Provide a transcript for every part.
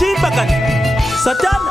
Chimbakani, Satan.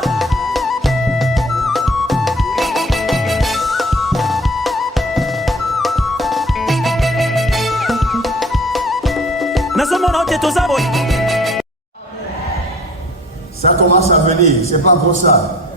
Ça commence à venir, c'est pas encore ça.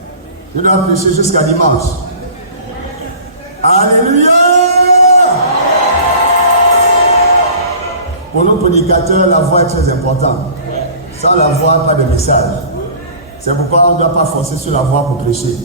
Je dois prêcher jusqu'à dimanche. Alléluia! Pour nos prédicateurs, la voix est très importante. Sans la voix, pas de message. C'est pourquoi on ne doit pas forcer sur la voix pour prêcher.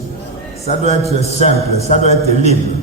Ça doit être simple, ça doit être libre.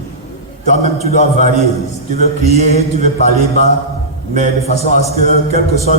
Toi-même, tu dois varier. Si tu veux crier, tu veux parler bas, mais de façon à ce que, quel que soit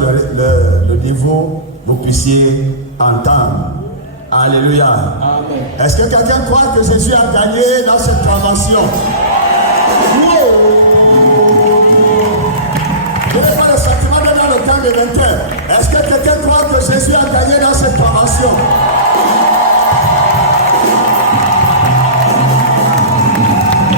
le niveau, vous puissiez entendre. Alléluia. Amen. Est-ce que quelqu'un croit que Jésus a gagné dans cette transaction? Je n'ai pas le sentiment de dans le temps de 20 heures. Est-ce que quelqu'un croit que Jésus a gagné dans cette transaction?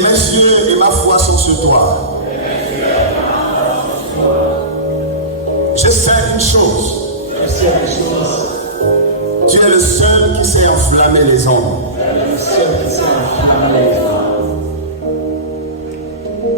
Et mes yeux et ma foi sont sur toi. Je sais une chose. Tu es le seul qui sait enflammer les ondes.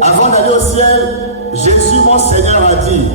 Avant d'aller au ciel, Jésus mon Seigneur a dit,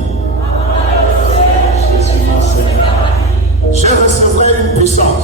je recevrai une puissance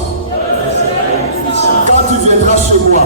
quand tu viendras chez moi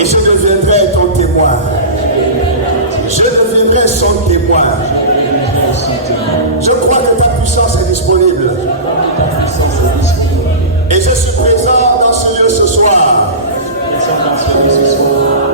et je deviendrai ton témoin. Je deviendrai son témoin. Je crois que ta puissance est disponible. Et je suis présent dans ce lieu ce soir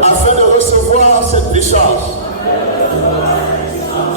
afin de recevoir cette puissance.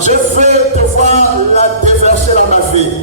Je veux te voir la déverser dans ma vie.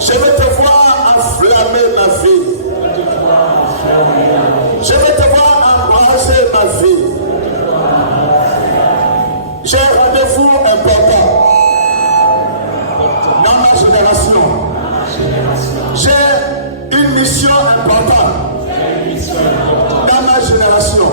Je veux te voir enflammer ma vie. Je veux te voir embraser ma vie. J'ai un rendez-vous important dans ma génération. J'ai une mission importante dans ma génération.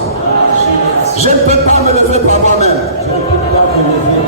Je ne peux pas me lever par moi-même.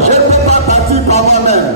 Je ne peux pas partir par moi-même.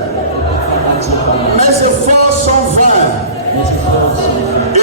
Mes efforts sont vains,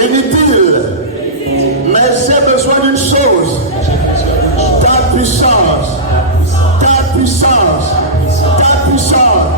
inutiles. Mais j'ai besoin d'une chose, ta puissance, ta puissance, ta puissance.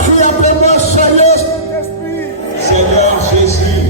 Crie après moi, Seigneur Saint-Esprit. Seigneur Jésus.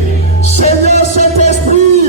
Seigneur Saint-Esprit.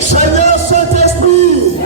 Seigneur Saint-Esprit.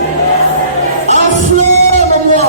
Enflamme-moi.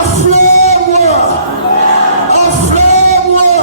Enflamme-moi. Enflamme-moi.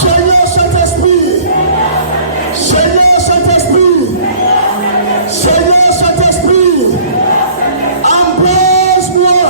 Seigneur Saint-Esprit. Seigneur Saint-Esprit. Seigneur Saint-Esprit. Embrasse-moi.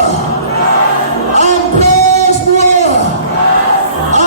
Embrasse-moi.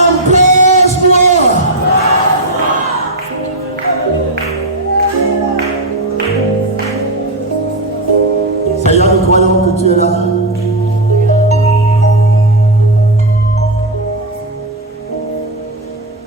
Embrasse-moi. Seigneur, nous croyons que tu es là.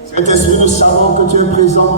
Saint-Esprit, nous savons que tu es présent.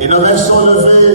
Et nous restons levés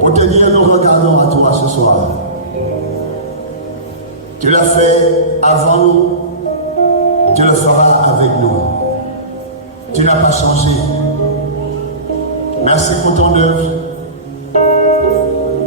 pour te dire, nous regardons à toi ce soir. Tu l'as fait avant nous, tu le feras avec nous. Tu n'as pas changé. Merci pour ton œuvre.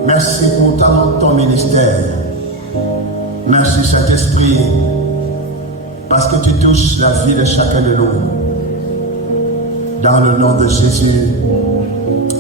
Merci pour ton ministère. Merci Saint-Esprit, parce que tu touches la vie de chacun de nous. Dans le nom de Jésus.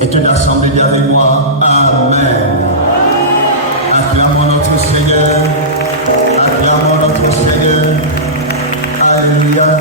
Et une assemblée dit avec moi, Amen. Acclamons notre Seigneur. Acclamons notre Seigneur. Alléluia.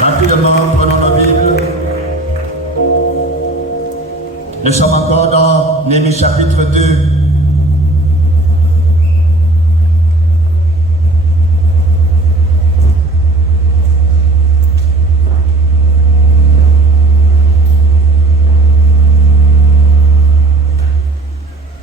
Rapidement, prenons la Bible. Nous sommes encore dans Néhémie chapitre 2.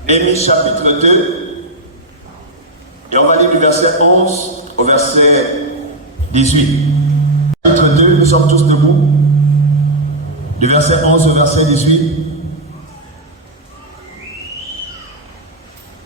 Néhémie chapitre 2, et on va lire du verset 11 au verset 18. Chapitre 2, nous sommes tous debout. Du verset 11 au verset 18.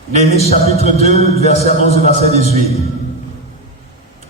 Néhémie chapitre 2, verset 11 au verset 18.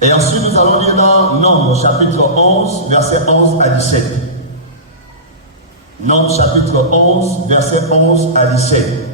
Et ensuite nous allons lire dans Nombre chapitre 11, verset 11 à 17. Nombre chapitre 11, verset 11 à 17.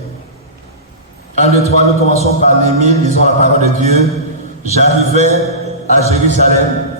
1, 2, 3, nous commençons par Néhémie, lisons la parole de Dieu. J'arrivais à Jérusalem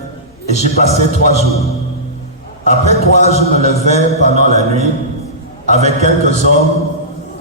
et j'y passais 3 jours. Après quoi je me levais pendant la nuit avec quelques hommes,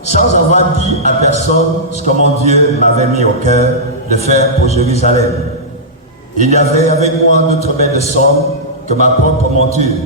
sans avoir dit à personne ce que mon Dieu m'avait mis au cœur de faire pour Jérusalem. Il y avait avec moi d'autres bêtes de somme que ma propre monture.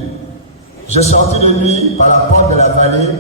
Je sortis de nuit par la porte de la vallée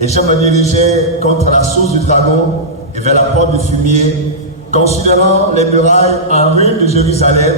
et je me dirigeais contre la source du dragon et vers la porte du fumier, considérant les murailles en ruine de Jérusalem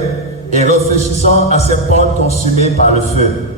et réfléchissant à ces portes consumées par le feu.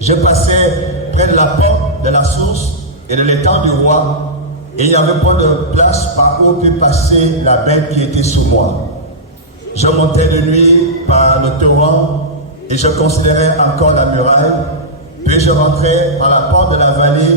Je passais près de la porte de la source et de l'étang du roi, et il n'y avait pas de place par où peut passer la bête qui était sous moi. Je montais de nuit par le torrent et je considérais encore la muraille. Puis je rentrai par la porte de la vallée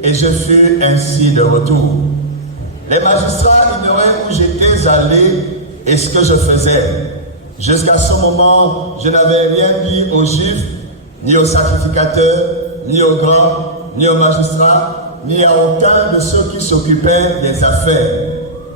et je fus ainsi de retour. Les magistrats ignoraient où j'étais allé et ce que je faisais. Jusqu'à ce moment, je n'avais rien dit aux Juifs, ni aux sacrificateurs, ni aux grands, ni aux magistrats, ni à aucun de ceux qui s'occupaient des affaires.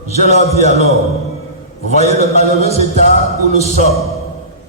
Je leur dis alors, vous voyez le malheureux état où nous sommes.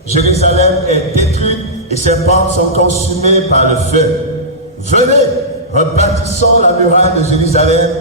Jérusalem est détruite et ses portes sont consumées par le feu. Venez, rebâtissons la muraille de Jérusalem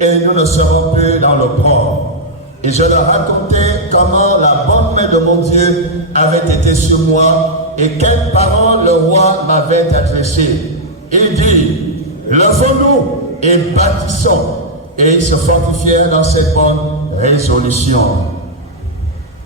et nous ne serons plus dans l'opprobre. Et je leur racontais comment la bonne main de mon Dieu avait été sur moi et quelles paroles le roi m'avait adressées. Il dit, levons-nous et bâtissons. Et ils se fortifièrent dans cette bonne résolution.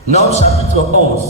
Nombres chapitre 11,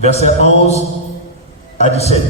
versets 11 à 17.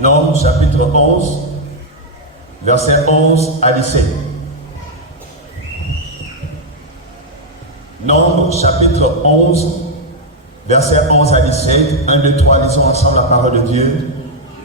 Nombres chapitre 11, versets 11 à 17. Nombres chapitre 11, versets 11 à 17. 1, 2, 3, lisons ensemble la parole de Dieu.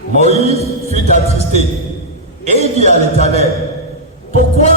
Moïse fut attristé et il dit à l'Éternel, pourquoi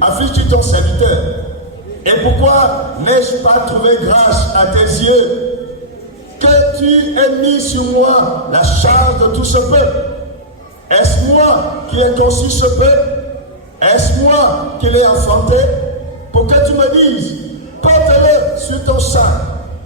affliges-tu ton serviteur? Et pourquoi n'ai-je pas trouvé grâce à tes yeux que tu aies mis sur moi la charge de tout ce peuple? Est-ce moi qui ai conçu ce peuple? Est-ce moi qui l'ai enfanté? Pour que tu me dises, porte-le sur ton sein,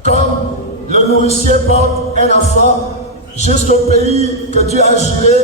comme le nourricier porte un enfant, jusqu'au pays que tu as juré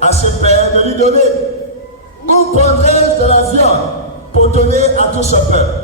à ses pères de lui donner. Où prendrai-je de la viande pour donner à tout ce peuple?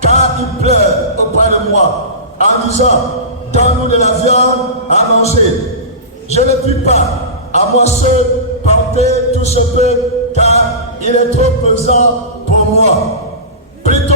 Car il pleure auprès de moi, en disant, donne-nous de la viande à manger. Je ne puis pas, à moi seul, porter tout ce peuple, car il est trop pesant pour moi. Plutôt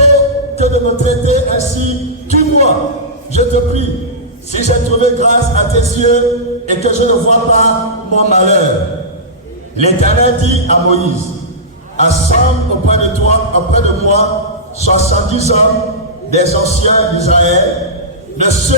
que de me traiter ainsi, tue-moi, je te prie, si j'ai trouvé grâce à tes yeux et que je ne vois pas mon malheur. L'Éternel dit à Moïse, assemble auprès de toi, auprès de moi, 70 hommes des anciens d'Israël, de ceux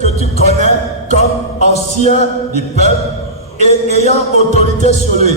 que tu connais comme anciens du peuple et ayant autorité sur lui.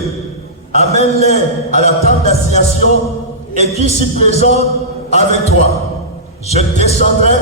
Amène-les à la tente d'assignation et qui s'y présente avec toi. Je descendrai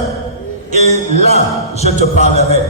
et là je te parlerai.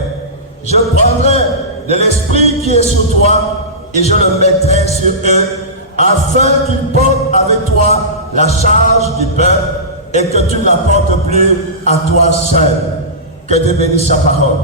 Je prendrai de l'esprit qui est sur toi et je le mettrai sur eux afin qu'ils portent avec toi la charge du peuple et que tu ne la portes plus à toi seul. Que Dieu bénisse sa parole.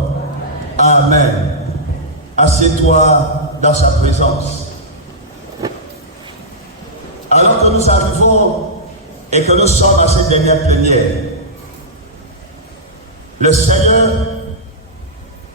Amen. Assieds-toi dans sa présence. Alors que nous arrivons et que nous sommes à cette dernière plénière, le Seigneur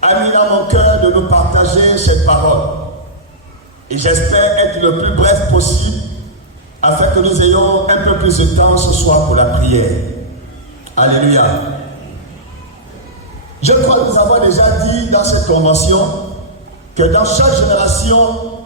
a mis dans mon cœur de nous partager cette parole. Et j'espère être le plus bref possible afin que nous ayons un peu plus de temps ce soir pour la prière. Alléluia. Je crois nous avoir déjà dit dans cette convention que dans chaque génération,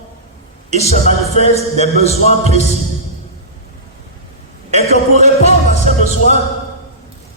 il se manifeste des besoins précis. Et que pour répondre à ces besoins,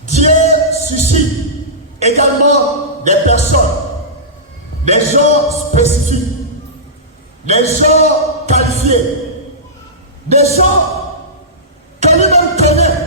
Dieu suscite également des personnes, des gens spécifiques, des gens qualifiés, des gens que lui-même connaît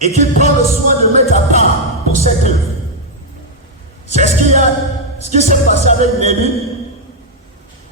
et qu'il prend le soin de mettre à part pour cette œuvre. C'est ce qui s'est passé avec Némi.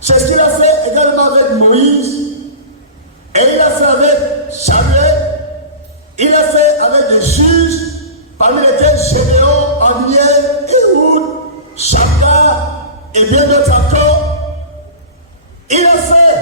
C'est ce qu'il a fait également avec Moïse. Et il a fait avec Samuel. Il a fait avec des juges, parmi lesquels Gédéon, Amiel, Ehud, Shaka et bien d'autres encore. Il a fait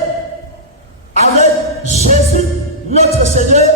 avec Jésus, notre Seigneur.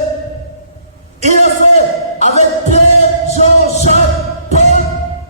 Il a fait avec Pierre, Jean, Jacques, Paul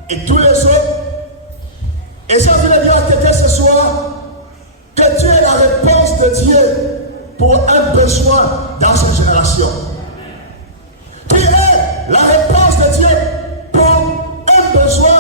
et tous les autres. Et ça veut dire à quelqu'un ce soir que tu es la réponse de Dieu pour un besoin dans cette génération. Tu es la réponse de Dieu pour un besoin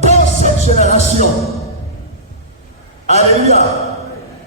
dans cette génération. Alléluia.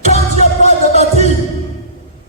Quand Dieu parle de bâtir,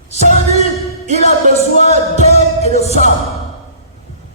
ça veut dire qu'il a besoin d'hommes et de femmes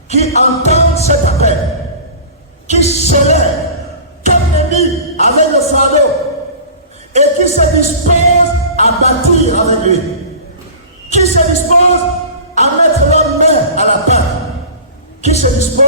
qui entendent cet appel. qui se lève comme l'ennemi avec le fardeau et qui se dispose à bâtir avec lui, qui se dispose à mettre leurs mains à la pâte, qui se dispose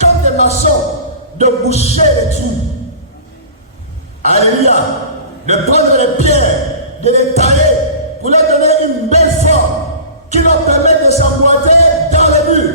comme des maçons de boucher les trous. Alléluia. De prendre les pierres, de les tailler pour leur donner une belle forme qui leur permet de s'emboîter dans le mur.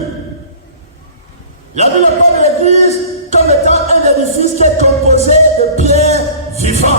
La Bible parle de l'église comme étant un édifice qui est composé de pierres vivantes.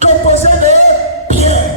Composé de pierres.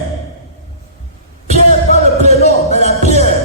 Pierre pas le prénom, mais la pierre.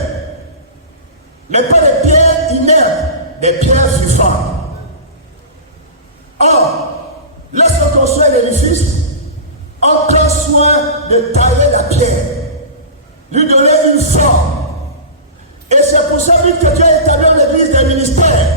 Mais pas des pierres inertes, des pierres vivantes. Or, lorsqu'on construit l'édifice, on prend soin de tailler la pierre, lui donner une forme. Et c'est pour ça que Dieu a établi en l'église des ministères.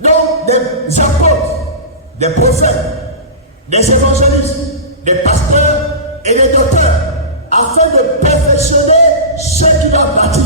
Donc, des apôtres, des prophètes, des évangélistes, des pasteurs et des docteurs, afin de perfectionner ceux qui doivent bâtir.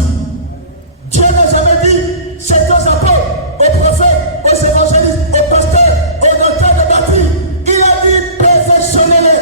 Dieu n'a jamais dit, c'est aux apôtres, aux prophètes, aux évangélistes, aux pasteurs, aux docteurs de bâtir. Il a dit, perfectionnez-les,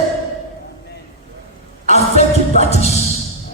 afin qu'ils bâtissent.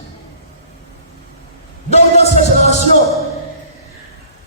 Donc dans cette génération,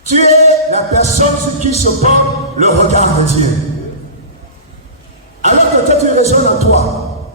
tu es la personne sur qui se porte le regard de Dieu. Alors que toi tu résonnes en toi,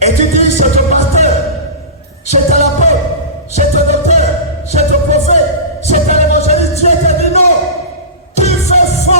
et tu dis, c'est ton pasteur, c'est ton apôtre, c'est ton docteur, c'est ton prophète, c'est un évangéliste, Dieu t'a dit non, tu fais faux.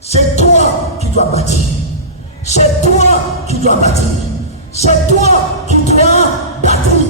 C'est toi qui dois bâtir. C'est toi qui dois bâtir. C'est toi qui dois bâtir.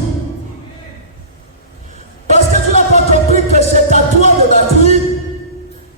Parce que tu n'as pas compris que c'est à toi de bâtir.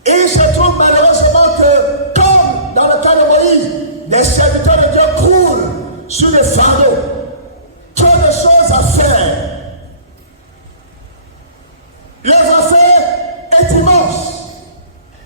Et il se trouve malheureusement que, comme dans le cas de Moïse, les serviteurs de Dieu courent sur les fardeaux. Trop de choses à faire. Leur affaire est immense.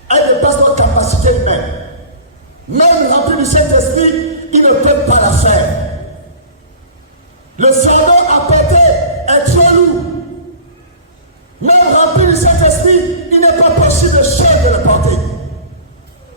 Elle dépasse notre capacité humaine. Même rempli du Saint-Esprit, ils ne peuvent pas la faire. Le fardeau à porter est trop lourd. Même rempli du Saint-Esprit, il n'est pas possible seul de le porter.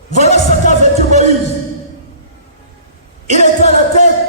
Voilà ce qu'a vécu Moïse. Il était à la tête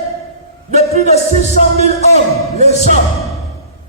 de plus de 600 000 hommes, les hommes,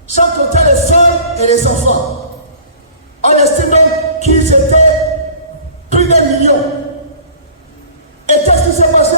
sans compter les femmes et les enfants. On estime donc qu'ils étaient plus d'un million. Et qu'est-ce qui s'est passé?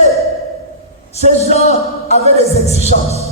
Ces gens avaient des exigences.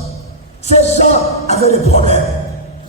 Ces gens avaient des problèmes.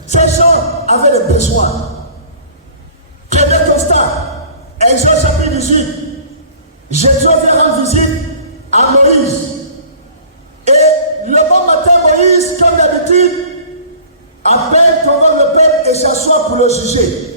Ces gens avaient des besoins. Premier constat, Exode chapitre 18. Jésus vient rendre visite à Moïse. Et le bon matin, Moïse, comme d'habitude, appelle, convoque le peuple et s'assoit pour le juger.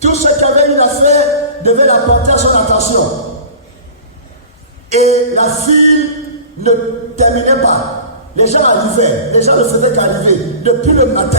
Tout ce qui avait une affaire devait la porter à son attention. Et la file ne terminait pas. Les gens arrivaient, les gens ne faisaient qu'arriver depuis le matin.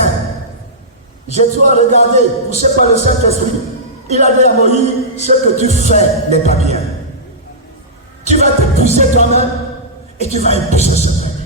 Jésus a regardé, poussé par le Saint-Esprit. Il a dit à Moïse, ce que tu fais n'est pas bien. Tu vas t'épuiser toi-même et tu vas épuiser ce peuple.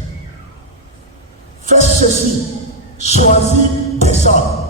Fais ceci, choisis des hommes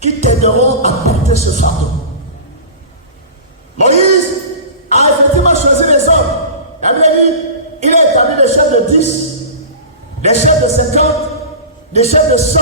qui t'aideront à porter ce fardeau. Moïse a effectivement choisi les hommes. La Bible dit, il a établi des chefs de 10, des chefs de 50, des chefs de 100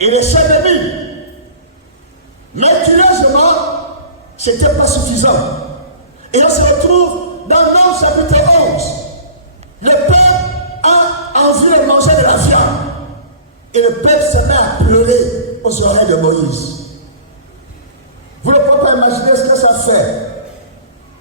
et des chefs de 1000. Mais curieusement, ce n'était pas suffisant. Et on se retrouve dans Nombre chapitre 11. Le peuple a envie de manger de la viande. Et le peuple se met à pleurer aux oreilles de Moïse. Vous ne pouvez pas imaginer ce que ça fait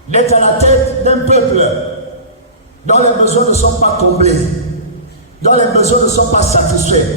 d'être à la tête d'un peuple dont les besoins ne sont pas comblés, dont les besoins ne sont pas satisfaits.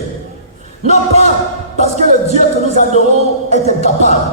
Non pas parce que le Dieu que nous adorons est incapable,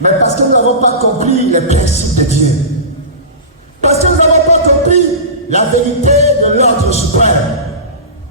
mais parce que nous n'avons pas compris les principes de Dieu. Parce que nous n'avons pas compris la vérité de l'ordre suprême.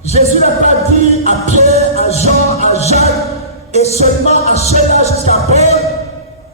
Jésus n'a pas dit à Pierre, à Jean, à Jacques et seulement à ceux-là jusqu'à Paul,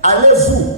allez-vous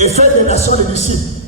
et faites des nations des disciples.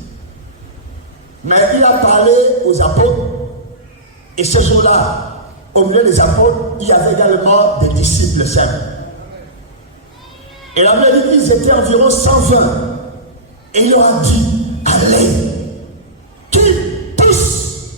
Mais il a parlé aux apôtres et ce jour-là, au milieu des apôtres, il y avait également des disciples simples. Et la Bible dit qu'ils étaient environ 120. Et il leur a dit, allez, qui tous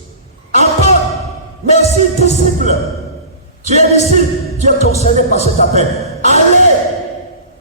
apportent, mais si disciple, tu es disciple, tu es concerné par cet appel. Allez,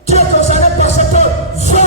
tu es concerné par cet appel, va.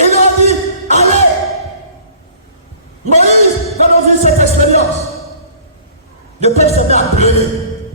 Il leur a dit, allez. Moïse, quand on vit cette expérience, le peuple s'est mis à pleurer.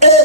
Et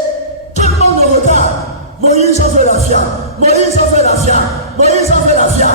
tout le monde le regarde. Moïse en veut la viande. Moïse en veut la viande. Moïse en veut la viande.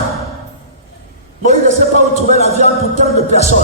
Moïse ne sait pas où trouver la viande pour tant de personnes.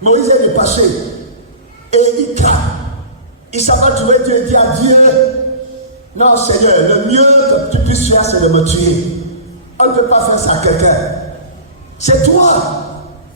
Moïse est dépassé. Et il craque. Il ne sait pas trouver Dieu et dit à Dieu, non Seigneur, le mieux que tu puisses faire, c'est de me tuer. On ne peut pas faire ça à quelqu'un. C'est toi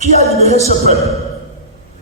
qui as libéré ce peuple.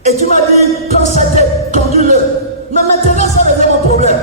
Et tu m'as dit, quand c'était, conduis-le. Mais maintenant, ça devient mon problème.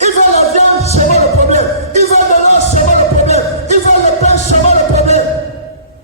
Ils veulent la viande, c'est moi le problème. Ils veulent de l'eau, c'est moi le problème. Ils veulent le pain, c'est moi le problème.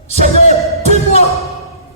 Seigneur, dis-moi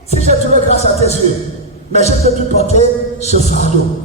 si j'ai trouvé grâce à tes yeux. Mais je peux plus porter ce fardeau.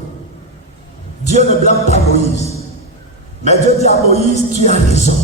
Dieu ne blâme pas Moïse. Mais Dieu dit à Moïse, tu as raison.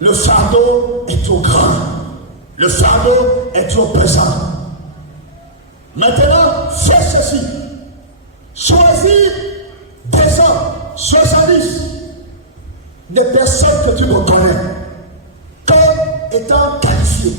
Le fardeau est trop grand. Le fardeau est trop pesant. Maintenant, fais ceci. Choisis des hommes, 70, des personnes que tu reconnais comme étant qualifiées,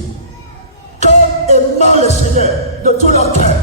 comme aimant le Seigneur de tout leur cœur,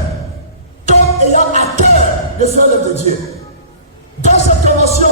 comme ayant à cœur de faire l'œuvre de Dieu. Dans cette convention,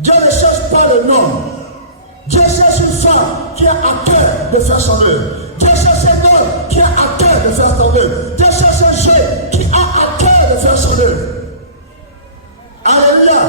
Dieu ne cherche pas le nom. Dieu cherche une femme qui a à cœur de faire son œuvre. Dieu cherche un homme qui a à cœur de faire son œuvre. Dieu cherche un jeune qui a à cœur de faire son œuvre. Alléluia.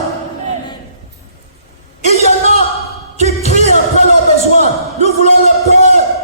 Il y en a qui crient après leurs besoins. Nous voulons la paix,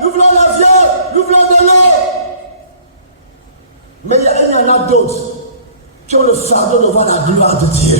nous voulons la viande, nous voulons de l'eau. Mais il y en a d'autres qui ont le fardeau de voir la gloire de Dieu.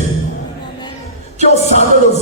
Qui ont le fardeau de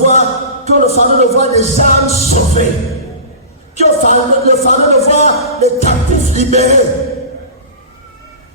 voir des âmes sauvées. Qui ont le fardeau de voir les captifs libérés.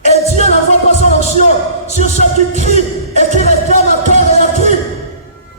Et Dieu n'envoie pas son onction sur ceux qui crient et qui réclament à cœur et à cri.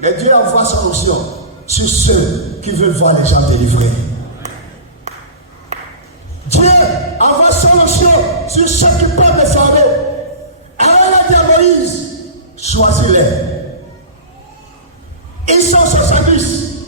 Mais Dieu envoie son onction sur ceux qui veulent voir les gens délivrés. Dieu envoie son onction sur ceux qui portent le fardeau. Alors il a dit à Moïse, choisis-les. Ils sont 70.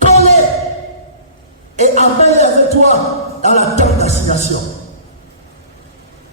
Prends-les et amène-les avec toi dans la terre d'assignation.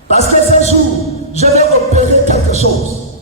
Parce que ce jour, je vais opérer quelque chose.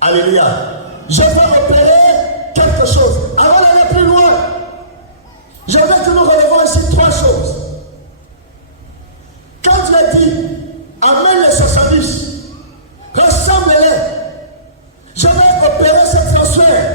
Alléluia. Je vais opérer quelque chose. Avant d'aller plus loin, je veux que nous relevons ici 3 choses. Quand tu as dit, amène les 70, rassemble-les. Je vais opérer ce transfert.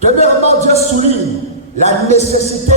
Premièrement, Dieu souligne la nécessité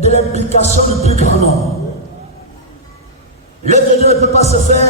de l'implication du plus grand nombre. L'œuvre de Dieu ne peut pas se faire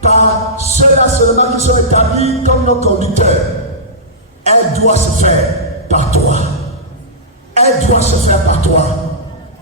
par ceux-là seulement qui sont établis comme nos conducteurs. Elle doit se faire par toi. Elle doit se faire par toi.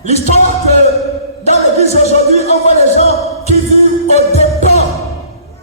L'histoire que dans l'église aujourd'hui, on voit les gens qui vivent au dépens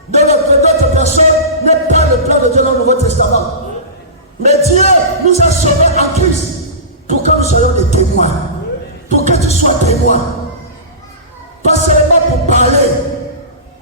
de d'autres personnes n'est pas le plan de Dieu dans le Nouveau Testament. Mais Dieu nous a sauvés en Christ pour que nous soyons des témoins. Pour que tu sois témoin. Pas seulement pour parler,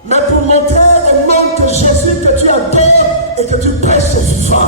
mais pour montrer le monde que Jésus, que tu adores et que tu prêches est vivant.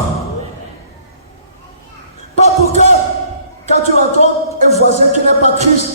Pas pour que, quand tu rencontres un voisin qui n'est pas Christ,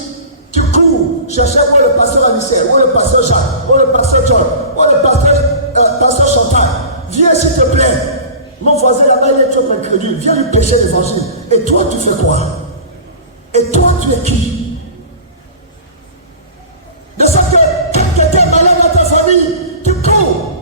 tu cours chercher où est le pasteur Anicet, où est le pasteur Jacques, où est le pasteur John, où est le pasteur Chantal. Viens s'il te plaît. Mon voisin là-bas, il est trop incrédule. Viens lui prêcher l'évangile. Et toi, tu fais quoi? Et toi, tu es qui? De sorte que quand quelqu'un est malade dans ta famille, tu cours.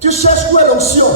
Tu cherches où est l'onction.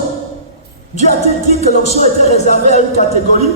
Dieu a-t-il dit que l'onction était réservée à une catégorie?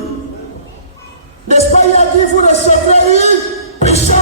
N'est-ce pas? Il a dit, vous recevrez une puissance.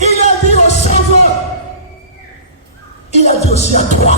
Il a dit au sauveur. Il a dit aussi à toi.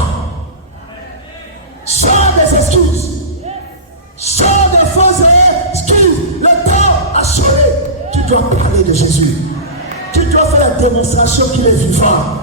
Sors des excuses. Sors des fausses excuses. Le temps a sonné. Tu dois parler de Jésus. Tu dois faire la démonstration qu'il est vivant.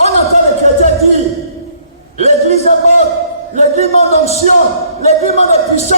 On entend les chrétiens dire, l'église est morte, l'église manque d'onction. l'aiguillement est puissant.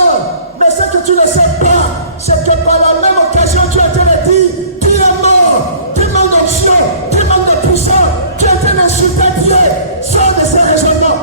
Mais ce que tu ne sais pas, c'est que par la même occasion, tu as été dit, tu es mort, tu manques d'onction, tu manques de puissance, tu as été insulté Dieu. Sors de ces raisonnements.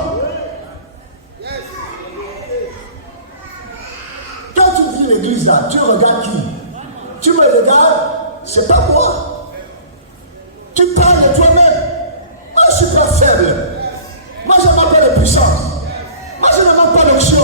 Quand tu dis l'église là, tu regardes qui? Tu me regardes, c'est pas moi. Tu parles de toi-même. Moi, je suis pas faible. Moi, je ne manque pas de puissance. Moi, je ne manque pas d'onction.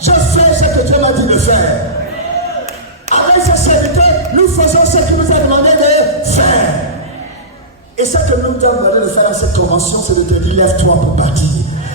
Je fais ce que Dieu m'a dit de faire. Avec ses serviteurs, nous faisons ce qu'il nous a demandé de faire. Et ce que nous avons demandé de faire dans cette convention, c'est de te dire, lève-toi pour partir.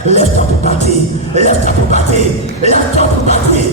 Lève-toi pour partir. Lève-toi pour partir. Lève-toi pour partir.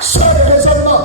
Sur le raisonnement,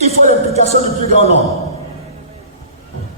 il faut l'implication du plus grand nombre.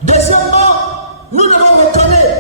Deuxièmement, nous devons reconnaître,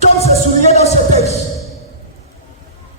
comme c'est souligné dans ce texte,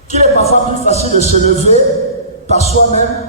qu'il est parfois plus facile de se lever par soi-même,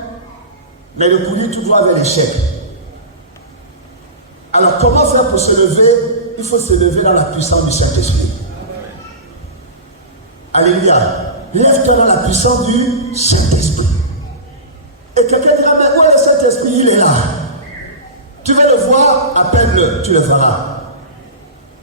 mais de courir tout droit vers l'échec. Alors comment faire pour se lever? Il faut se lever dans la puissance du Saint-Esprit. Alléluia. Lève-toi dans la puissance du Saint-Esprit. Et quelqu'un dira, mais où est le Saint-Esprit? Il est là. Tu veux le voir? Appelle-le, tu le verras.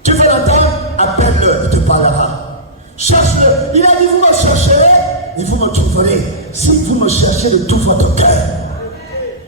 Tu veux l'entendre? Appelle-le, il te parlera. Cherche-le. Il a dit, vous me chercherez et vous me trouverez. Si vous me cherchez de tout votre cœur.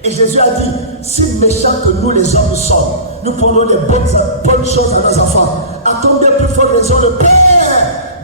Et Jésus a dit, si méchants que nous les hommes sommes, nous prenons des bonnes choses à nos enfants. À combien plus forte raison le Père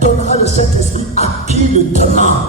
donnera le Saint-Esprit à qui le demande?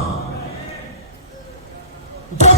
Demande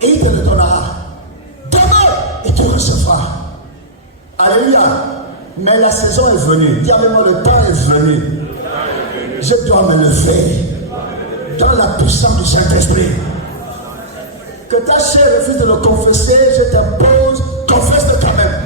et il te le donnera. Demande et tu recevras. Alléluia. Mais la saison est venue. Dis avec moi, le temps est venu. Je dois me lever dans la puissance du Saint-Esprit. Que ta chair refuse de le confesser, je t'impose, confesse-le quand même.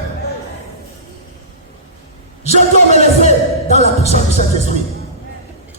Je dois me lever dans la puissance du Saint-Esprit.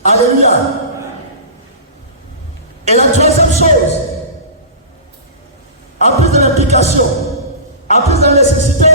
Alléluia. Et la troisième chose, en plus de l'implication, en plus de la nécessité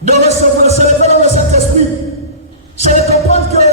de recevoir, de se lever dans le Saint-Esprit, c'est de comprendre que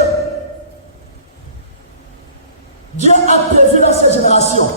Dieu a prévu dans cette génération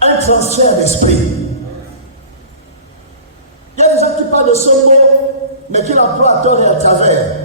un transfert d'esprit. Il y a des gens qui parlent de ce mot, mais qui l'emploient à tort et à travers.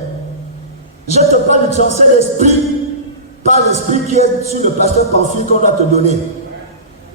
Je te parle du transfert d'esprit par l'esprit qui est sur le pasteur Pamphile qu'on doit te donner.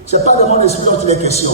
Ce n'est pas de mon esprit dont il est question.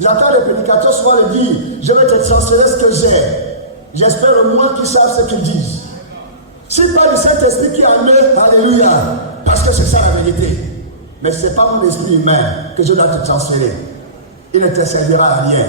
J'entends les prédicateurs souvent le dire, je vais te transférer ce que j'ai. J'espère au moins qu'ils savent ce qu'ils disent. S'il parle du Saint-Esprit qui est en eux, alléluia, parce que c'est ça la vérité. Mais ce n'est pas mon esprit humain que je dois te transférer. Il ne te servira à rien.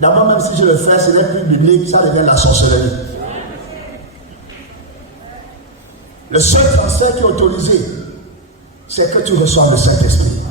D'abord, même si je le fais, ce n'est plus biblique, ça devient la sorcellerie. Le seul transfert qui est autorisé, c'est que tu reçois le Saint-Esprit.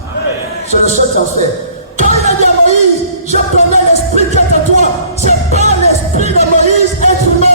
C'est le seul transfert. Quand il a dit à Moïse, je prenais l'esprit qui est en toi, ce n'est pas l'esprit de Moïse, être humain.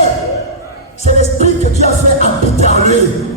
C'est l'esprit que tu as fait habiter en lui.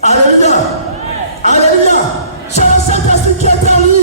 Alléluia. Alléluia. C'est le Saint-Esprit qui est en lui.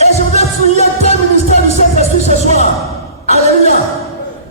Et je voudrais souligner deux ministères du Saint-Esprit ce soir. Alléluia.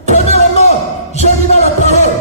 Premièrement, je dis dans la parole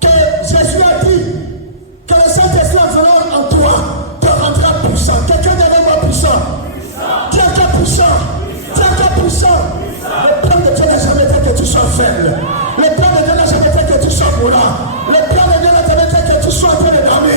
que Jésus a dit que le Saint-Esprit en venant en toi te rendra puissant. Quelqu'un devait voir puissant. Tiens, qu'un puissant. Tiens, qu'un puissant. Le plan de Dieu n'a jamais été que tu sois faible. Le plan de Dieu n'a jamais été que tu sois mourant. Le plan de Dieu n'a jamais été que tu sois en train de dormir.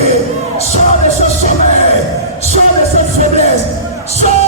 Sors de ce sommeil. Sors de cette faiblesse. Sors.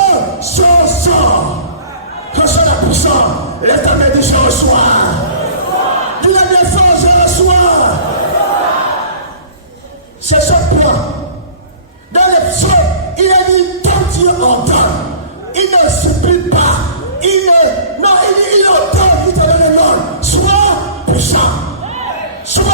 Reçois la puissance. Lève ta main et dis je reçois. Dis la bien fort, je reçois. C'est son plan. Dans les psaumes, il a dit quand Dieu entend, il ne supplie pas. Il entend, il te donne le nom. Sois puissant. Sois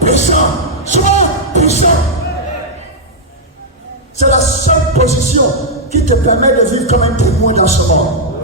puissant. Sois puissant. C'est la seule position qui te permet de vivre comme un témoin dans ce monde.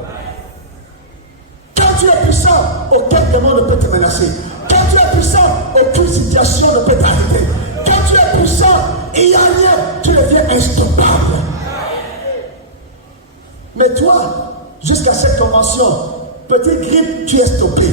Quand tu es puissant, aucun démon ne peut te menacer. Quand tu es puissant, aucune situation ne peut t'arrêter. Quand tu es puissant, il n'y a rien, tu deviens instoppable. Mais toi, jusqu'à cette convention, petite grippe, tu es stoppé.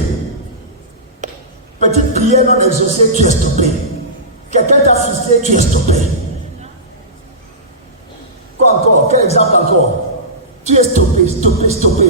Petite prière non exaucée, tu es stoppé. Quelqu'un t'a frustré, tu es stoppé. Quoi encore? Quel exemple encore? Tu es stoppé.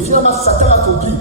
Finalement, Satan a compris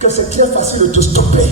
que c'est très facile de te stopper.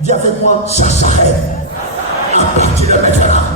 Dis avec moi, ça s'arrête. À partir de maintenant.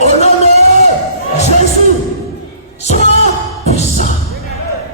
Au nom de Jésus, sois puissant.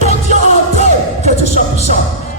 Ton Dieu a ordonné que tu sois puissant.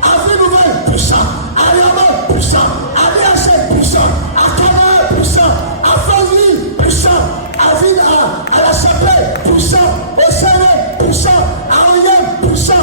À vie nouvelle, puissant. À Yama, puissant. À Léachette, puissant. À Kana, puissant. À Fanny, puissant. À Vina, à la chapelle, puissant. Au Seigneur, puissant. À Oyem, puissant.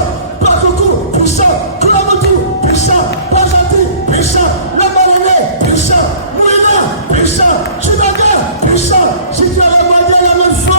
Bakoukou, puissant. Koulamoutou, puissant. Pajati, puissant. Le Malonais, puissant. Mouina, puissant. Chinaga, puissant. Jikara Mouadé, la même fois.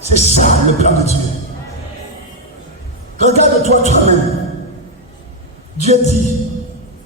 C'est ça le plan de Dieu. Regarde-toi toi-même. Dieu dit,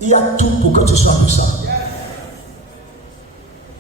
il y a tout pour que tu sois puissant.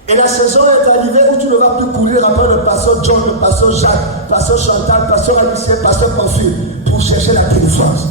Et la saison est arrivée où tu ne vas plus courir après le pasteur John, le pasteur Jacques, le pasteur Chantal, le pasteur Alice, le pasteur Pamphile pour chercher la délivrance.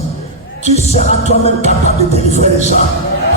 Tu seras toi-même capable de délivrer les gens.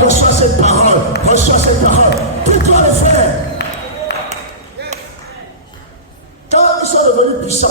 Reçois cette parole, reçois cette parole. Pour toi le faire. Quand ils sont devenus puissants,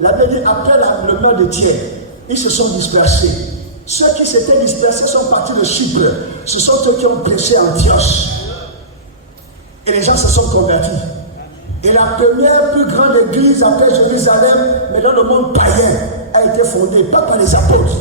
la Bible dit après le meurtre de Thiers, ils se sont dispersés. Ceux qui s'étaient dispersés sont partis de Chypre. Ce sont ceux qui ont prêché Antioche. Et les gens se sont convertis. Et la première plus grande église après Jérusalem, mais dans le monde païen, a été fondée, pas par les apôtres.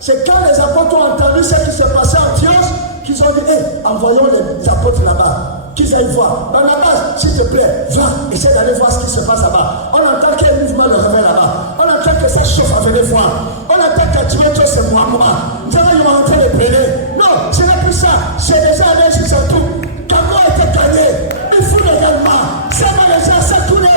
C'est quand les apôtres ont entendu ce qui s'est passé à Antioche, qu'ils ont dit, hey, envoyons les apôtres là-bas. Qu'ils aillent voir. Barnabas, s'il te plaît, va, essaie d'aller voir ce qui se passe là-bas. On entend qu'il y a un mouvement de réveil là-bas. On entend que ça chauffe à venir voir. On entend que Timothée, c'est moi. Nous allons en train de plaider. Non, ce n'est plus ça. C'est déjà allé sur ce tout. Comment était gagné? Il faut également. C'est moi les gens, c'est tous les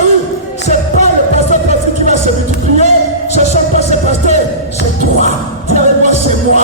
rues. C'est pas le pasteur Patrick qui va se multiplier. Ce ne sont pas ces pasteurs. C'est toi. Dis avec moi, c'est moi.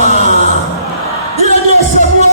Il a dit, c'est moi.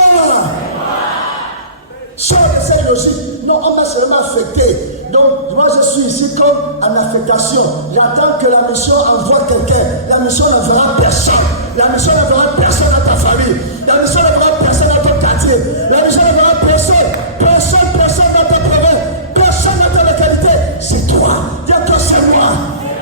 Sors de cette logique. Non, on m'a seulement affecté. Donc, moi, je suis ici comme en affectation. J'attends que la mission envoie quelqu'un. La mission n'enverra personne. La mission n'enverra personne dans ta famille. La mission n'enverra personne dans ton quartier. La mission n'enverra personne. Personne dans ta province. Personne dans ta localité. C'est toi. Dis-toi, c'est moi.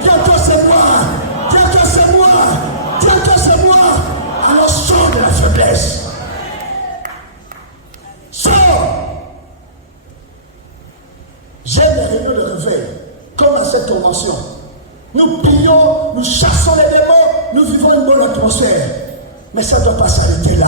Dis-toi, c'est moi. Dis-toi, c'est moi. Dis-toi, c'est moi. Alors, sors de la faiblesse. Sors. J'aime les réunions de réveil, comme dans cette convention. Nous prions, nous chassons les démons, nous vivons une bonne atmosphère. Mais ça ne doit pas s'arrêter là.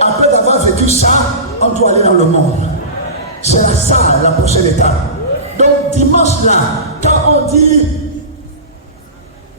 Après d'avoir vécu ça, on doit aller dans le monde. C'est ça la prochaine étape. Donc dimanche là, quand on dit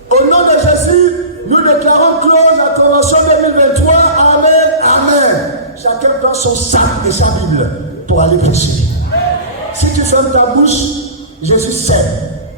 au nom de Jésus, nous déclarons close la convention 2023, Amen, Amen. Chacun prend son sac et sa Bible pour aller prêcher. Si tu fermes ta bouche, Jésus sait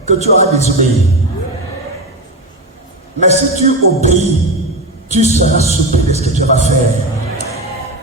que tu auras désobéi. Mais si tu obéis, tu seras surpris de ce que tu vas faire.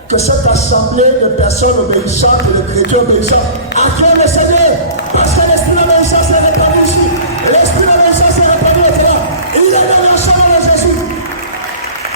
Que cette assemblée de personnes obéissantes et de chrétiens obéissants acclament le Seigneur. Parce que l'esprit d'obéissance est répandu ici. L'esprit d'obéissance est répandu maintenant. Il est dans l'ensemble de Jésus.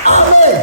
Amen.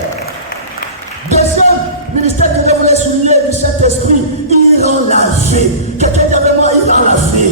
Deuxième ministère que je voulais souligner du Saint-Esprit, il rend la vie. Quelqu'un dit avec moi, il rend la vie.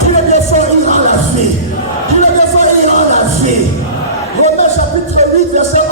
Dis-le bien fort, il rend la vie. Dis-le bien fort, il rend la vie. Romains chapitre 8, verset 11.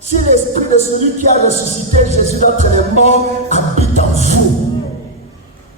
Si l'esprit de celui qui a ressuscité Jésus d'entre les morts habite en vous,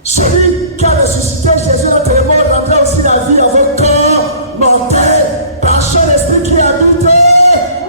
celui qui a ressuscité Jésus d'entre les morts rendra aussi la vie à vos corps mortels par son esprit qui habite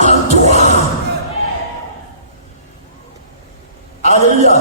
en toi. Alléluia.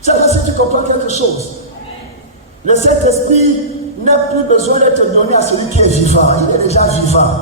C'est là si tu comprends quelque chose. Le Saint-Esprit n'a plus besoin d'être donné à celui qui est vivant. Il est déjà vivant.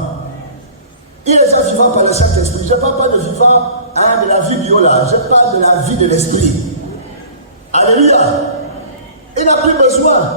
Il est déjà vivant par le Saint-Esprit. Je ne parle pas de vivant de la vie biologique. Je parle de la vie de l'Esprit. Alléluia. Il n'a plus besoin.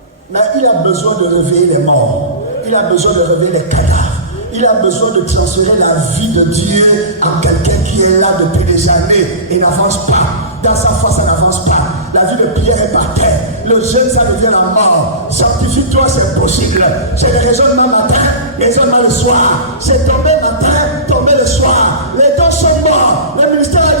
Mais il a besoin de réveiller les morts. Il a besoin de réveiller les cadavres. Il a besoin de transférer la vie de Dieu à quelqu'un qui est là depuis des années et n'avance pas. Dans sa foi, ça n'avance pas. La vie de Pierre est par terre. Le jeûne, ça devient la mort. Sanctifie-toi, c'est possible. C'est le raisonnement matin, raisonnement le soir. C'est tombé matin, tombé le soir. Les dons sont morts. Le ministère a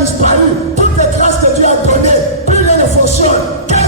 disparu. Toutes les grâces que Dieu a données, plus rien ne fonctionne. Quelle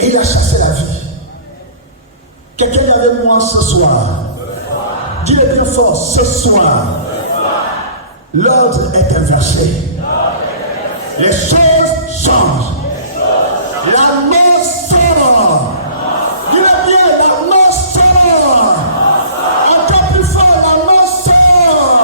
Et il a chassé la vie. Quelqu'un est avec moi ce soir. Dis-le bien fort, ce soir. L'ordre est inversé. Les choses changent. La mort sort. Dis-le bien, la mort sort. Encore plus fort, la mort sort.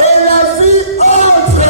Et la vie entre.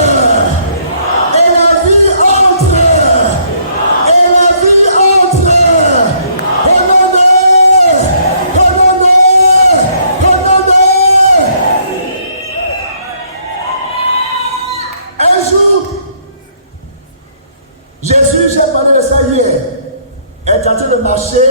Et la vie entre. Et la vie entre. Un jour, Jésus, j'ai parlé de ça hier, est en train de marcher,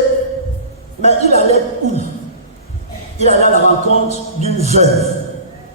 mais il allait où? Il allait à la rencontre d'une veuve,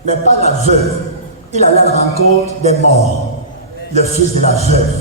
mais pas la veuve, il allait à la rencontre des morts, le fils de la veuve,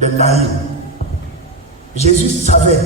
de Naïm. Jésus savait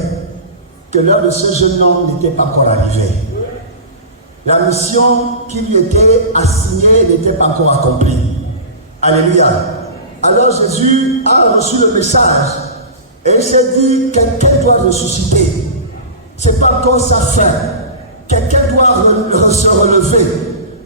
que l'heure de ce jeune homme n'était pas encore arrivée. La mission qui lui était assignée n'était pas encore accomplie. Alléluia. Alors Jésus a reçu le message et il s'est dit, quelqu'un doit ressusciter. Ce n'est pas encore sa fin. Quelqu'un doit se relever.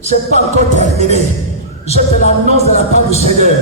Ce n'est pas encore terminé. Je te l'annonce de la part du Seigneur.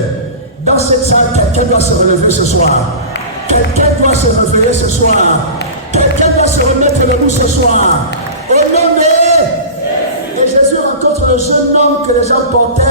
Dans cette salle, quelqu'un doit se relever ce soir. Quelqu'un doit se réveiller ce soir. Quelqu'un doit se remettre debout ce soir. Au nom de... Et Jésus rencontre le jeune homme que les gens portaient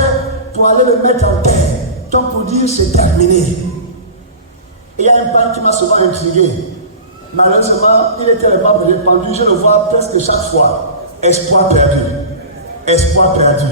pour aller le mettre en terre. Donc pour dire c'est terminé. Et il y a un père qui m'a souvent intrigué. Malheureusement, il était tellement répandu, je le vois presque chaque fois. Espoir perdu. Espoir perdu.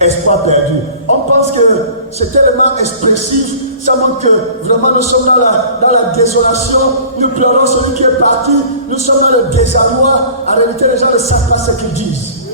Espoir perdu. On pense que c'est tellement expressif, ça montre que vraiment nous sommes dans la désolation, nous pleurons celui qui est parti, nous sommes dans le désarroi. En réalité, les gens ne savent pas ce qu'ils disent.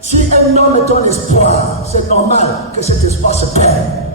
Si un homme est un espoir, c'est normal que cet espoir se perde.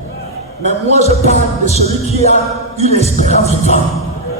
Mais moi je parle de celui qui a une espérance vivante,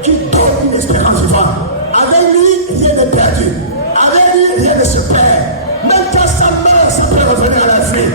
qui donne une espérance vivante. Avec lui, rien n'est perdu. Avec lui, rien ne se perd. Même quand ça meurt, ça peut revenir à la vie.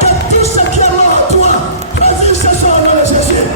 Que tout ce qui est mort en toi, revive ce soir au nom de Jésus.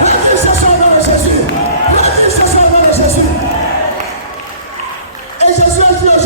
Revive ce soir au nom de Jésus. Revive ce soir au nom de Jésus. Et Jésus a dit au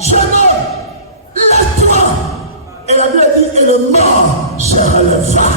jeune homme, lève-toi. Et la Bible dit, et le mort se releva.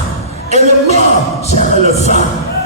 Et le mort se releva.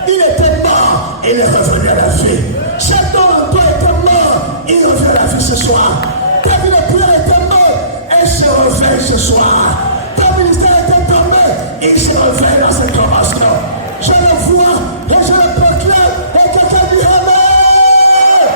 Il était mort, il est revenu à la vie. Cet homme, toi, était mort, il revient à la vie ce soir. Ta vie de prière était mort, elle se réveille ce soir. Ton ministère était tombé, il se réveille dans cette convention. Je le vois et je le proclame et quelqu'un dit Amen.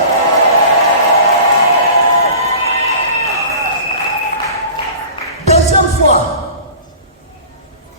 Deuxième fois,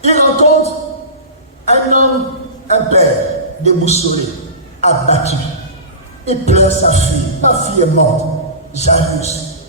il rencontre un homme, un père, déboussolé, abattu. Il pleure sa fille. Ma fille est morte. Jairus.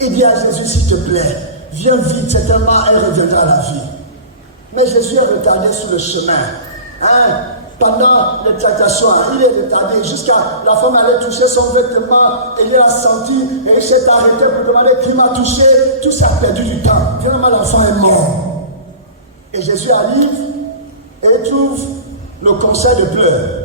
Il dit à Jésus, s'il te plaît, viens vite, certainement elle reviendra à la vie. Mais Jésus est retardé sur le chemin. Pendant les tractations, il est retardé jusqu'à la femme allait toucher son vêtement et il l'a senti et il s'est arrêté pour demander qui m'a touché. Tout ça a perdu du temps. Finalement, l'enfant est mort. Et Jésus arrive et trouve le concert de pleurs.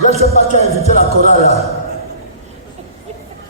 Je ne sais pas qui a invité la chorale là.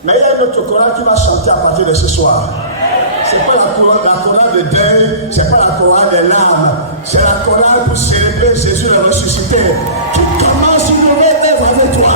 Mais il y a une autre chorale qui va chanter à partir de ce soir. Ce n'est pas la chorale de deuil, ce n'est pas la chorale des larmes. C'est la chorale pour célébrer Jésus le ressuscité. Qui commence une nouvelle œuvre avec toi.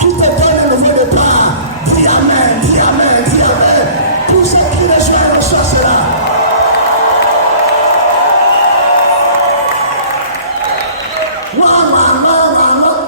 Qui te donne un nouveau départ. Dis Amen, dis Amen, dis Amen. Pour ceux qui ne jouent reçoit cela.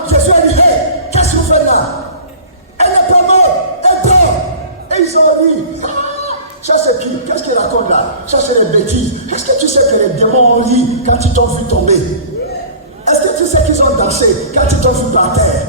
Jésus a dit, hey, qu'est-ce que vous faites là? Elle n'est pas morte, elle dort. Et ils ont dit, ça c'est qui? Qu'est-ce qu'il raconte là? Ça c'est des bêtises. Est-ce que tu sais que les démons ont ri quand ils t'ont vu tomber? Est-ce que tu sais qu'ils ont dansé quand ils t'ont vu par terre?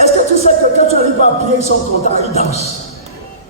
Est-ce que tu sais que quand tu arrives à pied, ils sont contents, ils dansent?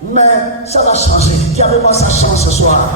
Mais ça va changer. Dis avec moi, ça change ce soir.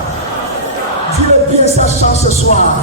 Dis-le bien, ça change ce soir.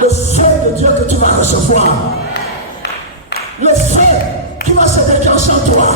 Le feu de Dieu que tu vas recevoir, le feu qui va se déclencher en toi,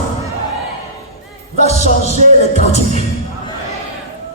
va changer les cantiques.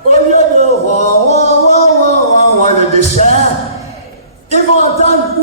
Au lieu de le dessert, ils vont entendre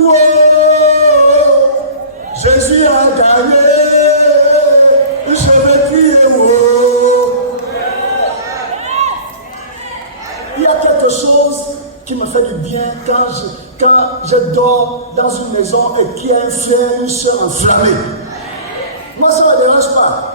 Il y a quelque chose qui me fait du bien quand je dors dans une maison et qu'il y a un frère, une soeur enflammée. Moi, ça ne me dérange pas.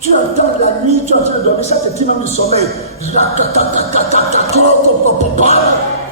Tu entends la nuit, tu es en train de dormir, ça te tire même du sommeil.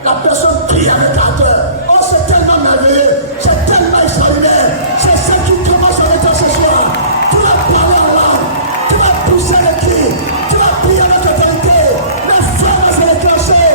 La personne prie avec ardeur. Oh, c'est tellement merveilleux, c'est tellement extraordinaire. C'est ça qui commence avec toi ce soir. Tu vas parler en langue, tu vas pousser le cri, tu vas prier avec autorité. Les frères vont se déclencher.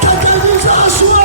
Quelqu'un dit Joshua.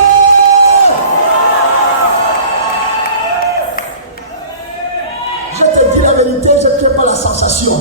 Je te dis la vérité, je ne crée pas la sensation.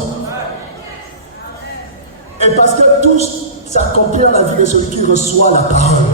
Et parce que tout s'accomplit dans la vie de celui qui reçoit la parole.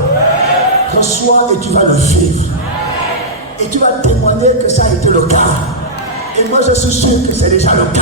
Reçois et tu vas le vivre. Et tu vas témoigner que ça a été le cas. Et moi je suis sûr que c'est déjà le cas.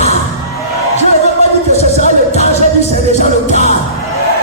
Je ne veux pas dire que ce sera le cas, j'ai dit c'est déjà le cas.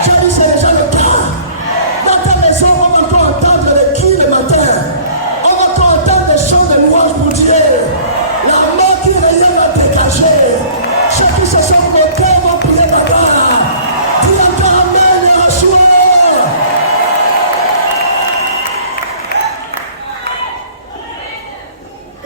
J'ai dit c'est déjà le cas. Dans ta maison, on va encore entendre les cris le matin. On va encore entendre des chants de louange pour Dieu. La mort qui rayonne va dégager. Ceux qui se sont moqués vont prier là-bas.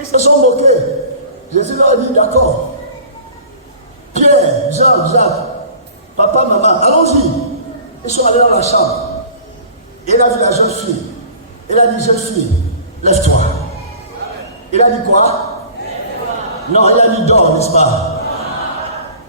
Se sont moqués. Jésus leur a dit d'accord. Pierre, Jean, Jacques, papa, maman, allons-y. Ils sont allés dans la chambre. Et il a vu la jeune fille. Il a dit, jeune fille, lève-toi. Il a dit quoi? Non, il a dit dors, n'est-ce pas?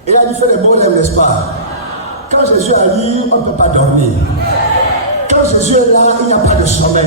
Il a dit fais les beaux lèvres, n'est-ce pas? Quand Jésus arrive, on ne peut pas dormir. Quand Jésus est là, il n'y a pas de sommeil.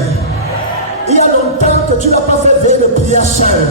Il y a longtemps que tu n'as pas fait veiller de prière seul.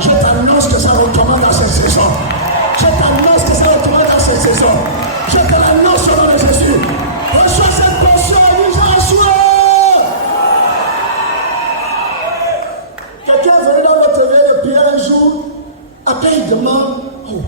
Je t'annonce que ça recommence dans cette saison. Je t'annonce que ça recommence dans cette saison. Je te l'annonce au nom de Jésus. Reçois cette portion, nous reçois. Quelqu'un venait dans votre veille de prière un jour. Après il demande, oh,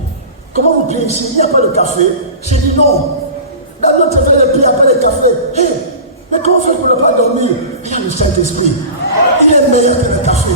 comment vous priez ici? Il n'y a pas de café. J'ai dit non. Dans notre veille de prière, après le café. Hey, mais comment on fait pour ne pas dormir? Il y a le Saint-Esprit. Il est meilleur que le café.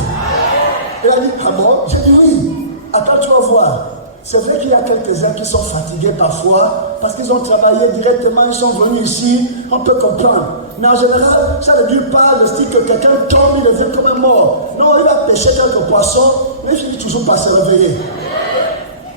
Il a dit, ah bon? J'ai dit oui. Attends, tu vas voir. C'est vrai qu'il y a quelques-uns qui sont fatigués parfois parce qu'ils ont travaillé directement, ils sont venus ici, on peut comprendre. Mais en général, ça ne dure pas le style que quelqu'un tombe, il devient comme un mort. Non, il va pêcher quelques poissons, mais il finit toujours par se réveiller.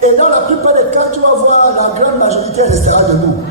Et dans la plupart des cas, tu vas voir, la grande majorité restera debout.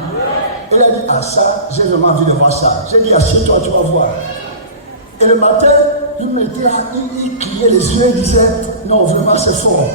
Il a dit, ah ça, j'ai vraiment envie de voir ça. J'ai dit, assieds-toi, tu vas voir. Et le matin, il me dit, il criait les yeux, il disait, non, vraiment c'est fort.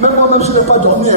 Même moi-même, je n'ai pas dormi.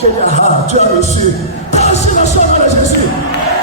J'ai dit, ah, tu as reçu. Toi aussi, dans son nom de Jésus.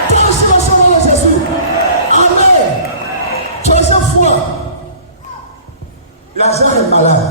Toi aussi, dans son nom de Jésus. Amen. Troisième fois, Lazare est malade.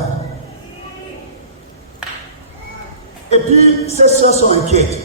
Et puis, ses soeurs sont inquiètes.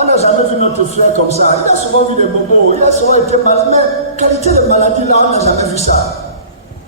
On n'a jamais vu notre frère comme ça. Il a souvent vu des bobos, il a souvent été malade. Mais qualité de maladie là, on n'a jamais vu ça.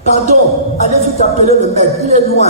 Pardon, allez vite appeler le maître, il est loin.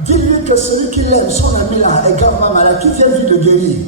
Dis-lui que celui qui l'aime, son ami là, est gravement malade, qui vient vite le guérir.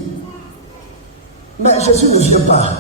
Mais Jésus ne vient pas.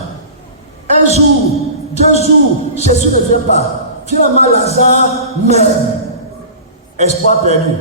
Un jour, 2 jours, Jésus ne vient pas. Finalement, Lazare meurt. Espoir perdu.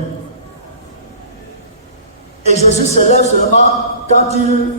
Et Jésus se lève seulement quand il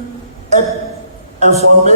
est informé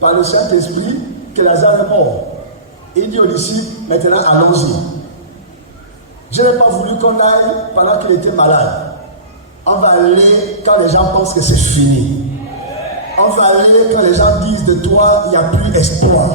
par le Saint-Esprit que Lazare est mort. Et il dit aux disciples, maintenant allons-y. Je n'ai pas voulu qu'on aille pendant qu'il était malade. On va aller quand les gens pensent que c'est fini. On va aller quand les gens disent de toi, il n'y a plus espoir.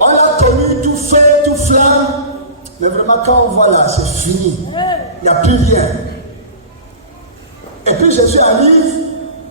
On l'a connu tout feu, tout flamme. Mais vraiment quand on voit là, c'est fini. Il n'y a plus rien. Et puis Jésus arrive.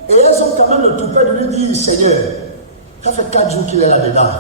Et elles ont quand même le toupet de lui dire, Seigneur, ça fait 4 jours qu'il est là-dedans.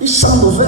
Il sent mauvais.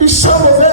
Il sent mauvais.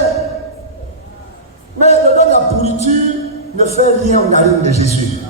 Mais le don de la pourriture ne fait rien aux narines de Jésus.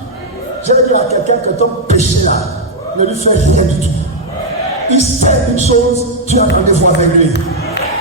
Je vais dire à quelqu'un que ton péché là ne lui fait rien du tout. Il sait une chose, tu as rendez-vous avec lui.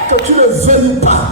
Que tu ne veux pas.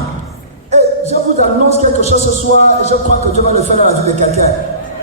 Et je vous annonce quelque chose ce soir, et je crois que Dieu va le faire dans la vie de quelqu'un.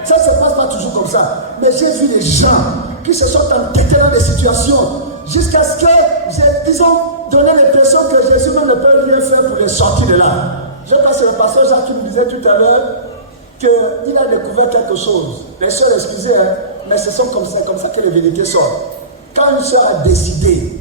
Ça ne se passe pas toujours comme ça. Mais j'ai vu des gens qui se sont entêtés dans des situations jusqu'à ce qu'ils ont donné l'impression que Jésus même ne peut rien faire pour les sortir de là. Je pense que c'est le pasteur Jacques qui nous disait tout à l'heure qu'il a découvert quelque chose. Les sœurs, excusez, mais ce sont comme ça que les vérités sortent. quand une soeur a décidé,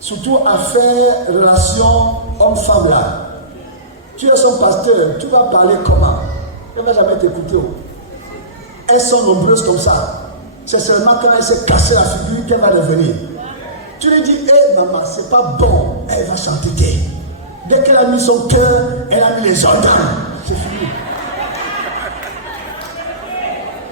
surtout à faire relation homme-femme là, tu es son pasteur, tu vas parler comment? Elle ne va jamais t'écouter. Elles sont nombreuses comme ça. C'est seulement quand elle s'est cassée la figure qu'elle va revenir. Tu lui dis, hé maman, c'est pas bon. Elle va s'entêter. Dès qu'elle a mis son cœur, elle a mis les organes. C'est fini.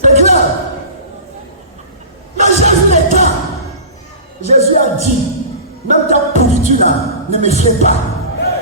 C'est clair. Mais j'ai vu les cas. Jésus a dit, même ta pourriture là, ne me fais pas.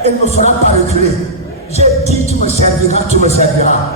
Elle ne me fera pas reculer. J'ai dit, tu me serviras, tu me serviras.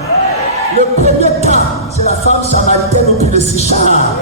Le premier cas, c'est la femme samaritaine au pied de Sichar.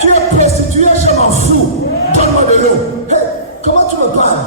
Tu es prostituée, je m'en fous. Donne-moi de l'eau. Hey, comment tu me parles?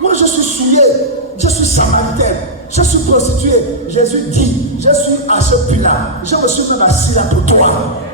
Moi, je suis souillé. Je suis samaritaine. Je suis prostituée. Jésus dit, je suis à ce puits-là. Je me suis même assis là pour toi.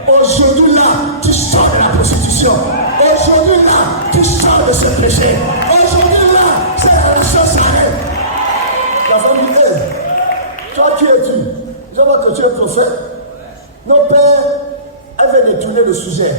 Aujourd'hui là, tu sors de la prostitution. Aujourd'hui là, tu sors de ce péché. Aujourd'hui là, c'est la chose s'arrête. La femme dit, hey, toi qui es-tu? Je vois que tu es prophète. Nos pères, elle veut détourner le sujet.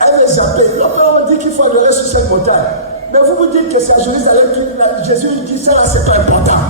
Elle veut zapper. Nos pères ont dit qu'il faut adorer sur cette montagne. Mais vous vous dites que c'est à Jérusalem que Jésus dit ça là, c'est pas important.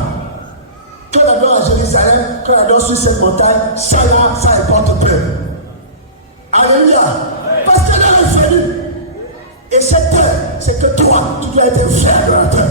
Qu'on adore à Jérusalem, qu'on adore sur cette montagne, ça là, ça importe peu. Alléluia. Parce qu'elle a revenu. Et cette heure, c'est que toi, tu dois être un frère adorateur.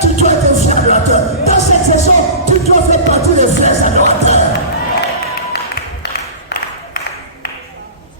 Tu dois être un frère adorateur. Dans cette saison, tu dois faire partie des frères adorateurs.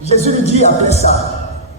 Jésus lui dit après ça,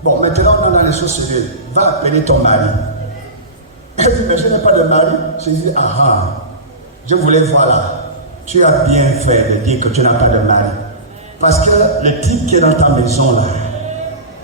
bon, maintenant on est dans les choses sérieuses. Va appeler ton mari. Elle dit, mais je n'ai pas de mari. Jésus dit, je voulais voir là. Tu as bien fait de dire que tu n'as pas de mari. Parce que le type qui est dans ta maison là,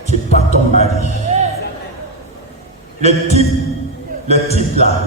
c'est pas ton mari. Le type là,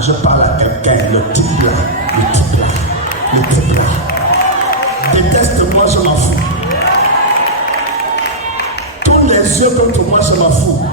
je parle à quelqu'un, le type là. Déteste-moi, je m'en fous. Tous les yeux contre moi, je m'en fous.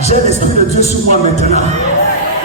J'ai l'Esprit de Dieu sur moi maintenant.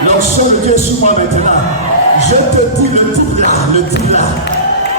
L'onction de Dieu est sur moi maintenant. Je te dis le type là.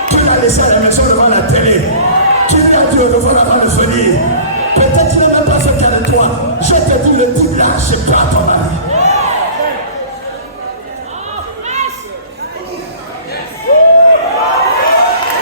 Tu l'as laissé à la maison devant la télé. Tu l'as dit au devant avant de venir. Peut-être qu'il n'a même pas fait qu'à toi. Je te dis le type là, c'est pas ton mari.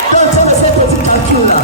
Tu es en train de faire petit calcul là.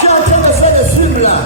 Tu es en train de faire des films là.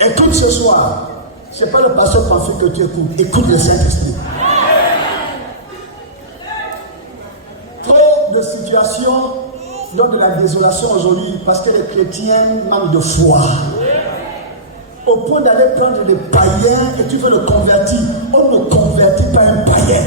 Écoute ce soir. C'est pas le pasteur Pamphile que tu écoutes. Écoute le Saint-Esprit. Trop de situations donnent de la désolation aujourd'hui parce que les chrétiens manquent de foi. Au point d'aller prendre des païens et tu veux le convertir. On ne convertit pas un païen.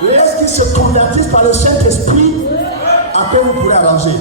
Laisse qu'ils se convertissent par le Saint-Esprit. Après vous pourrez arranger.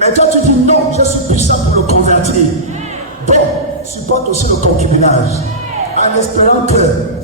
Mais toi tu dis non, je suis puissant pour le convertir. Bon, supporte aussi le concubinage. En espérant que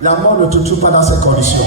la mort ne te tue pas dans ces conditions.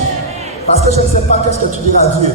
Parce que je ne sais pas qu'est-ce que tu diras à Dieu.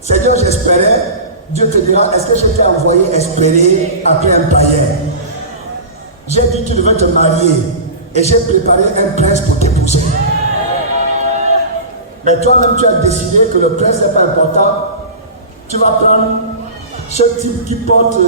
Seigneur, j'espérais. Dieu te dira, est-ce que je t'ai envoyé espérer après un païen? J'ai dit que tu devais te marier. Et j'ai préparé un prince pour t'épouser. Mais toi-même, tu as décidé que le prince n'est pas important. Tu vas prendre ce type qui porte...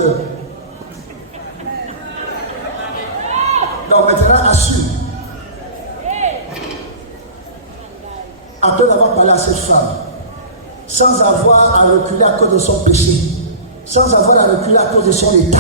Donc maintenant, assure. Après avoir parlé à cette femme, sans avoir à reculer à cause de son péché, sans avoir à reculer à cause de son état,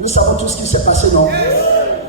nous savons tout ce qui s'est passé, non?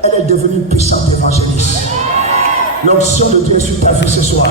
Elle est devenue une puissante évangéliste. L'onction de Dieu est sur ta vie ce soir.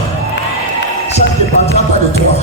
Ça ne dépendra pas de toi.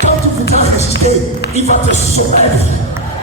Quand tu voudras résister, il va te soumettre.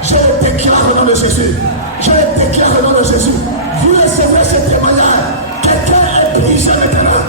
Je le déclare au nom de Jésus. Je le déclare au nom de Jésus. Vous recevez ce témoignage. Quelqu'un est brisé maintenant.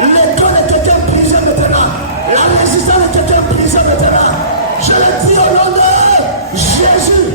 L'école de quelqu'un brisé maintenant. La résistance de quelqu'un brisé maintenant. Je le dis au nom de Jésus.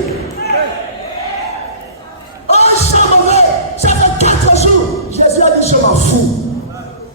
Oh, ça mauvais. Ça fait 4 jours. Jésus a dit, je m'en fous.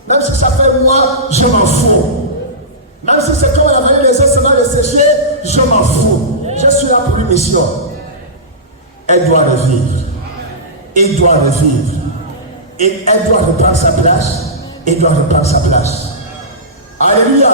Même si ça fait moi, je m'en fous. Même si c'est comme la vallée des ossements de sécher, je m'en fous. Je suis là pour une mission. Elle doit revivre. Il doit revivre. Et elle doit reprendre sa place. Il doit reprendre sa place. Alléluia.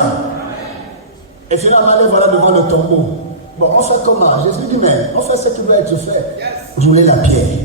Et finalement, elle voilà devant le tombeau. Bon, on fait comment? Jésus dit, mais on fait ce qui doit être fait. Rouler la pierre.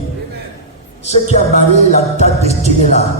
Ce qui a barré la date destinée là,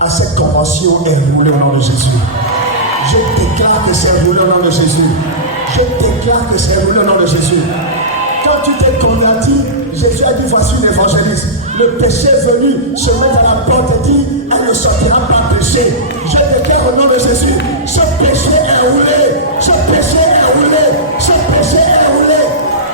à cette convention est roulé au nom de Jésus. Je déclare que c'est roulé au nom de Jésus. Je déclare que c'est roulé au nom de Jésus. Quand tu t'es converti, Jésus a dit, voici l'évangéliste. Le péché est venu se mettre à la porte et dit, elle ne sortira pas péché. Je déclare au nom de Jésus, ce péché est roulé. Ce péché est roulé. Ce péché est roulé.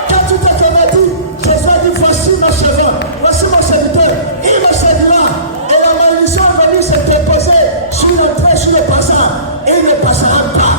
Quand tu t'es converti, Jésus a dit, voici ma servante, voici mon serviteur. Il me servira. Et la malédiction est venue se déposer sur l'entrée, sur le passage. Et il ne passera pas.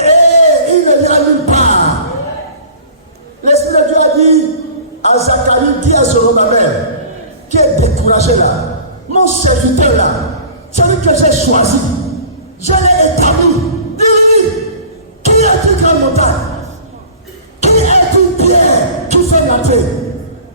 Et il ne ira nulle part. L'Esprit de Dieu a dit à Zacharie, dit à Zorobabel, qui est découragé là, mon serviteur là, celui que j'ai choisi, je l'ai établi. Dis-lui, qui est une grande montagne? Qui est une pierre qui fait l'entrée?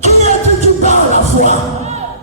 Qui est une qui barre la foi?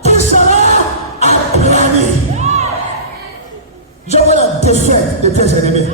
Qui sera aplani? Je vois la défaite de tes ennemis.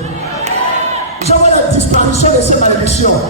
Je vois la disparition de ces malédictions.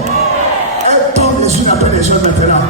Elles tombent les unes après les autres maintenant.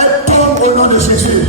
Elles tombent au nom de Jésus.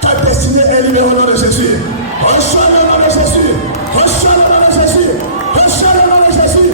Ta destinée est libérée au nom de Jésus. Reçois le nom de Jésus. Reçois le nom de Jésus. Reçois le nom de Jésus.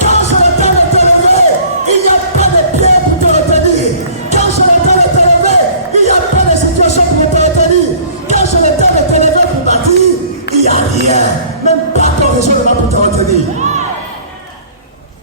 Quand c'est le temps de te lever, il n'y a pas de pierre pour te retenir. Quand c'est le temps de te lever, il n'y a pas de situation pour te retenir. Quand c'est le temps de te lever pour bâtir, il n'y a rien. Même pas ton raisonnement pour te retenir.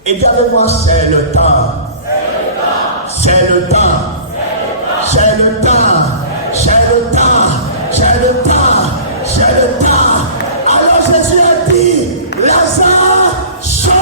Et dis avec moi, c'est le temps. C'est le temps. C'est le temps. C'est le temps. C'est le temps. C'est le temps. Alors Jésus a dit, Lazare, sort.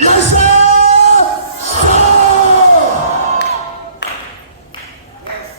Lazare, sort.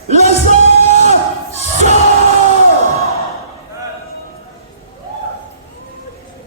Lazare, sort.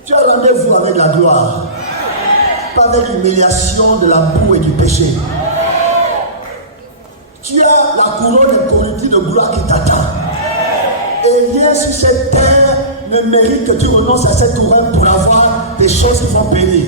Tu as rendez-vous avec la gloire. Pas avec l'humiliation de la boue et du péché. Tu as la couronne incorruptible de gloire qui t'attend. Et rien sur cette terre ne mérite que tu renonces à cette couronne pour avoir des choses qui vont périr.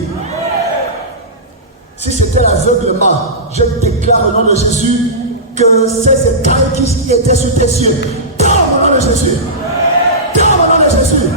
Si c'était l'aveuglement, je déclare au nom de Jésus que ces écailles qui étaient sur tes yeux tombent au nom de Jésus. Tombent au nom de Jésus.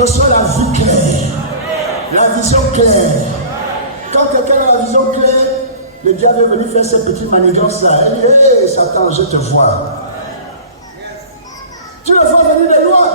Reçois la vie claire, la vision claire. Quand quelqu'un a la vision claire, le diable est venu faire cette petite manigance là. Il dit, hé Satan, je te vois. Tu le vois venir de loin.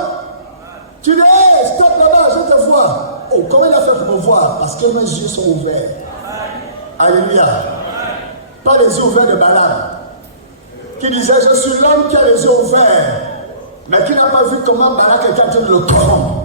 Tu dis, hé, stop là-bas, je te vois. Oh, comment il a fait pour me voir? Parce que mes yeux sont ouverts. Alléluia. Pas les yeux ouverts de Balaam, qui disait, je suis l'homme qui a les yeux ouverts, mais qui n'a pas vu comment Balak est en train de le corrompre.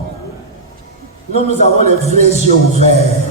Nous avons les vrais yeux ouverts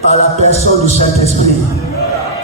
par la personne du Saint-Esprit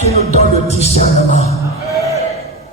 qui nous donne le discernement.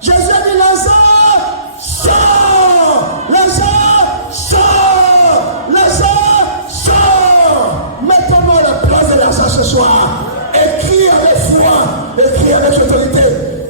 Jésus a dit, Lazare, sors! Lazare, sors! Lazare, sors! Mettons-nous à la place de Lazare ce soir. Écris avec foi, écris avec autorité.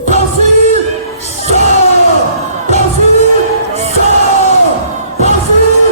Porphyre, sors! Porphyre, sors! Porphyre,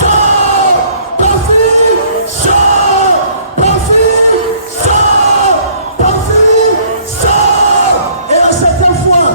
sors! Porphyre, sors! Porphyre, sors! Porphyre, sors! Et à cette fois,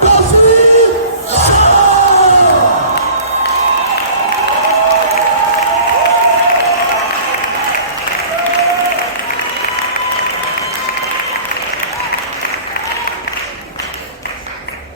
Porphyre, sors!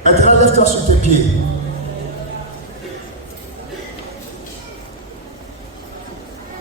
Maintenant, lève-toi sur tes pieds.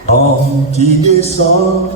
Homme qui descend